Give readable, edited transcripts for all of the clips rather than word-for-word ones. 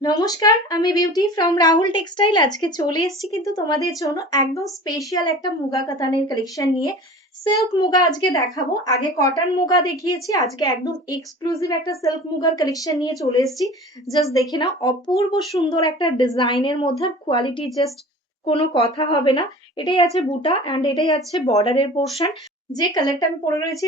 নমস্কার, আমি beauty from Rahul textile. আজকে চলে এসেছি কিন্তু তোমাদের জন্য একদম স্পেশাল একটা মুগা কাতানের কালেকশন নিয়ে। সিল্ক মুগা আজকে দেখাবো। আগে কটন মুগা দেখিয়েছি, আজকে একদম এক্সক্লুসিভ একটা সিল্ক মুগার কালেকশন নিয়ে চলে এসেছি। জাস্ট দেখে নাও, অপূর্ব সুন্দর একটা ডিজাইনের মধ্যে, কোয়ালিটি জাস্ট কোনো কথা হবে না। এটাই আছে বুটা অ্যান্ড এটাই আছে বর্ডারের পোর্শন। যে কালারটা আমি পরে রয়েছি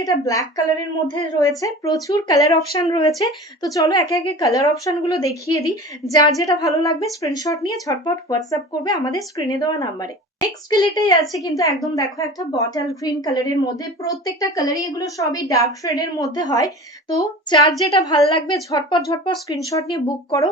এটা ব্ল্যাক কালারের মধ্যে রয়েছে, প্রচুর কালার অপশন রয়েছে। তো চলো একে একে কালার অপশন গুলো দেখিয়ে দিই। যার যেটা ভালো লাগবে স্ক্রিনশট নিয়ে ঝটপট হোয়াটসঅ্যাপ করবে আমাদের স্ক্রিনে দেওয়া নাম্বারে। নেক্সট কালারটাই আছে কিন্তু একদম দেখো একটা বটল গ্রিন কালারের মধ্যে, প্রত্যেকটা কালারই এগুলো সবই ডার্ক শেডের মধ্যে হয়। তো যার যেটা ভালো লাগবে ঝটপট ঝটপট স্ক্রিনশট নিয়ে বুক করো।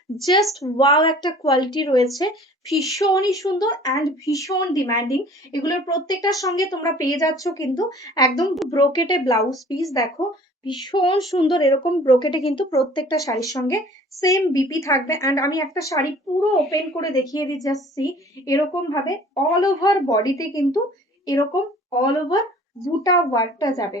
জাস্ট ওয়াও একটা কোয়ালিটি রয়েছে, ভীষণই সুন্দর অ্যান্ড ভীষণ ডিমান্ডিং। এগুলোর প্রত্যেকটার সঙ্গে তোমরা পেয়ে যাচ্ছ কিন্তু একদম ব্রোকেটে ব্লাউজ পিস। দেখো ভীষণ সুন্দর, এরকম ব্রোকেটে কিন্তু প্রত্যেকটা শাড়ির সঙ্গে সেম বিপি থাকবে। অ্যান্ড আমি একটা শাড়ি পুরো ওপেন করে দেখিয়ে দিই, জাস্ট সি। এরকম ভাবে অল ওভার বডিতে কিন্তু এরকম অল ওভার বুটা ওয়ার্কটা যাবে,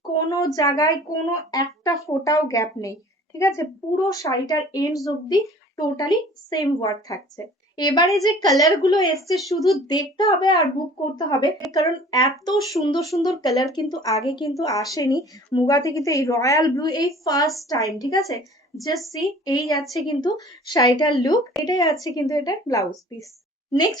কোনো জায়গায় কোনো একটা ফোঁটাও গ্যাপ নেই। ঠিক আছে, পুরো শাড়িটার এন্ডস অব্দি টোটালি সেম ওয়ার্ক থাকছে। এবারে যে কালার গুলো এসছে শুধু দেখতে হবে আর বুক করতে হবে, কারণ এত সুন্দর সুন্দর কালার কিন্তু আগে কিন্তু আসেনি মুগাতে। কিন্তু এই রয়্যাল ব্লু এই ফার্স্ট টাইম। ঠিক আছে, জাস্ট সি, এই যাচ্ছে কিন্তু শাড়িটার লুক, এটাই আছে কিন্তু এটা ব্লাউজ পিস। নেক্সট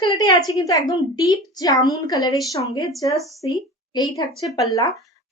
কালারটাই আছে কিন্তু একদম ডিপ জামুন কালারের সঙ্গে, জাস্ট সি। এই থাকছে পাল্লা,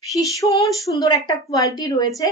ভীষণ সুন্দর একটা কোয়ালিটি রয়েছে।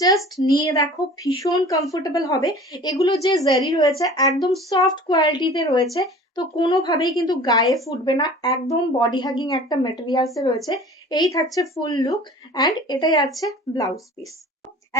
জাস্ট নিয়ে দেখো, ভীষণ কমফোর্টেবল হবে। এগুলো যে জারি রয়েছে একদম সফট কোয়ালিটিতে রয়েছে, তো কোনোভাবেই কিন্তু গায়ে ফুটবে না, একদম বডি হাগিং একটা মেটেরিয়ালসে রয়েছে। এই থাকছে ফুল লুক অ্যান্ড এটাই আছে ব্লাউজ পিস।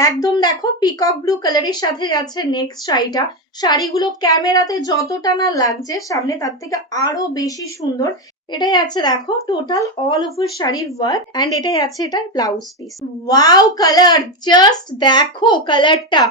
একদম দেখো পিকক ব্লু কালারের সাথে যাচ্ছে নেক্সট শাড়িটা। শাড়িগুলো ক্যামেরাতে যতটা না লাগছে সামনে তার থেকে আরো বেশি সুন্দর। এটাই আছে দেখো টোটাল অল ওভার শাড়ির ওয়ার্ক অ্যান্ড এটাই আছে এটার blouse piece. Wow colour, just দেখো কালারটা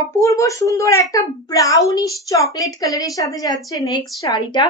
অপূর্ব সুন্দর, একটা ব্রাউনিশ চকলেট কালারের সাথে যাচ্ছে নেক্সট শাড়িটা।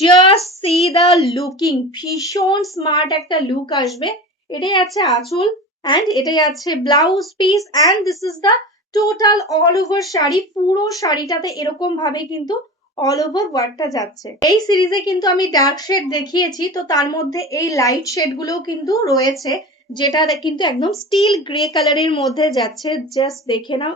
জাস্ট সি দা লুকিং, ভীষণ স্মার্ট একটা লুক আসবে। এটাই আছে আঁচল অ্যান্ড এটাই আছে blouse piece and this is the total all over sari. পুরো শাড়িটাতে এরকম ভাবে কিন্তু অল ওভার ওয়ার্কটা যাচ্ছে। এই সিরিজে কিন্তু আমি ডার্ক শেড দেখিয়েছি, তো তার মধ্যে এই লাইট শেড গুলোও কিন্তু রয়েছে, যেটা কিন্তু একদম স্টিল গ্রে কালারের মধ্যে যাচ্ছে। জাস্ট দেখে নাও,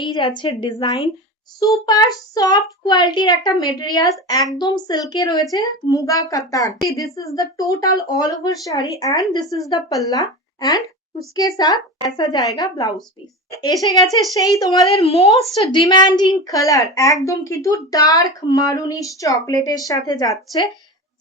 এই যাচ্ছে ডিজাইন। সুপার সফট কোয়ালিটির একটা মেটেরিয়াল, একদম সিল্কে রয়েছে, মুগা কাতান। This is the total all over sari and this is the পাল্লা অ্যান্ড उसके साथ ऐसा जाएगा ব্লাউজ পিস। এসে গেছে সেই তোমাদের মোস্ট ডিমান্ডিং কালার, একদম কিন্তু ডার্ক মারুনিশ চকলেটের সাথে যাচ্ছে।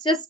জাস্ট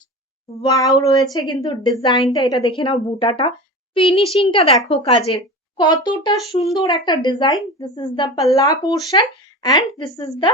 ওয়াও রয়েছে কিন্তু ডিজাইনটা, এটা দেখে নাও, বুটাটা ফিনিশিংটা দেখো কাজের, কতটা সুন্দর একটা ডিজাইন। দিস ইজ দ্য পাল্লা portion and this is the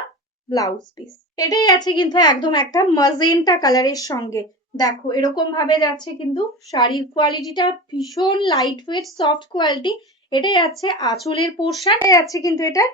blouse piece. এটাই আছে কিন্তু একদম একটা মাজেন্টা কালারের সঙ্গে। দেখো এরকম ভাবে যাচ্ছে কিন্তু শাড়ির কোয়ালিটিটা ভীষণ লাইট ওয়েট সফট কোয়ালিটি। এটাই আছে আঁচলের পোর্শন, এটাই আছে কিন্তু এটা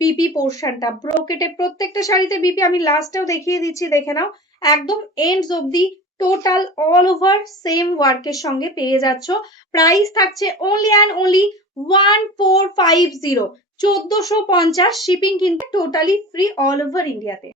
বিপি পোর্শনটা। ব্রোকেটে প্রত্যেকটা শাড়িতে বিপি, আমি লাস্টেও দেখিয়ে দিচ্ছি দেখে নাও। একদম এন্ডস অব্দি টোটাল অল ওভার সেম ওয়ার্কের সঙ্গে পেয়ে যাচ্ছ। প্রাইস থাকছে অনলি অ্যান্ড অনলি 1450, 1450। শিপিং কিন্তু টোটালি ফ্রি অল ওভার ইন্ডিয়াতে।